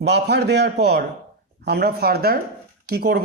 Buffer দেওয়ার পর আমরা ফার্দার কি করব,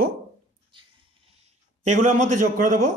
এগুলোর মধ্যে যোগ করে দেবো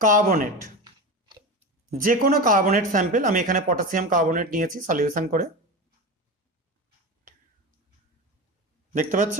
কার্বনেট, যে কোনো কার্বনেট স্যাম্পেল। আমি এখানে পটাশিয়াম কার্বনেট নিয়েছি সলিউশন করে, দেখতে পাচ্ছ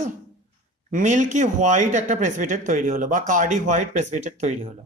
মিল্কি হোয়াইট একটা প্রেসিপিটেট তৈরি হলো বা কার্ডি হোয়াইট প্রেসিপিটেট তৈরি হলো।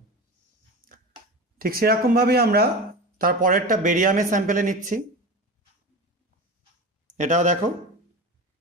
ঠিক সেরকমভাবেই আমরা তার পরেরটা বেরিয়ামের স্যাম্পেলে নিচ্ছি, এটাও দেখো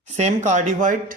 সেম কার্ডি হোয়াইট।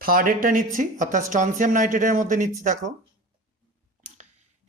থার্ডেরটা নিচ্ছি অর্থাৎ স্ট্রনসিয়াম নাইট্রেটের মধ্যে নিচ্ছি, দেখো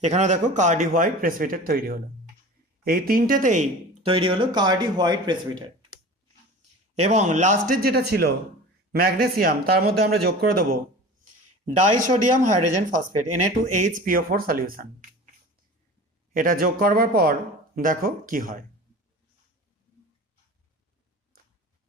এখানেও দেখো কার্ডি হোয়াইট প্রেসিপিটেট তৈরি হলো। এই তিনটেতেই তৈরি হলো কার্ডি হোয়াইট প্রেসিপিটেট। এবং লাস্টের যেটা ছিল ম্যাগনেসিয়াম, তার মধ্যে আমরা যোগ করে দেবো disodium hydrogen phosphate Na2HPO4 solution. এটা যোগ করবার পর দেখো কি হয়,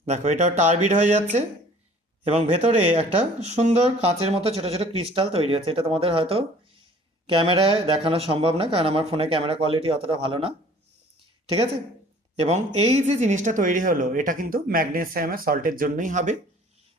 দেখো এটাও টার্বিড হয়ে যাচ্ছে এবং ভেতরে একটা সুন্দর কাঁচের মতো ছোট ছোট ক্রিস্টাল তৈরি হচ্ছে। এটা তোমাদের হয়তো ক্যামেরায় দেখানো সম্ভব না, কারণ আমার ফোনে ক্যামেরা কোয়ালিটি অতটা ভালো না, ঠিক আছে। এবং এই যে জিনিসটা তৈরি হলো এটা কিন্তু ম্যাগনেসিয়ামের সল্টের জন্যই হবে।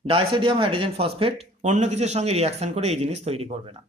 ডাইসোডিয়াম হাইড্রোজেন ফসফেট অন্য কিছুর সঙ্গে রিয়াকশন করে এই জিনিস তৈরি করবে না।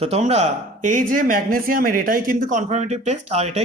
তো তোমরা এই যে ম্যাগনেসিয়ামের, এটাই কিন্তু কনফার্মেটিভ টেস্ট, আর এটাই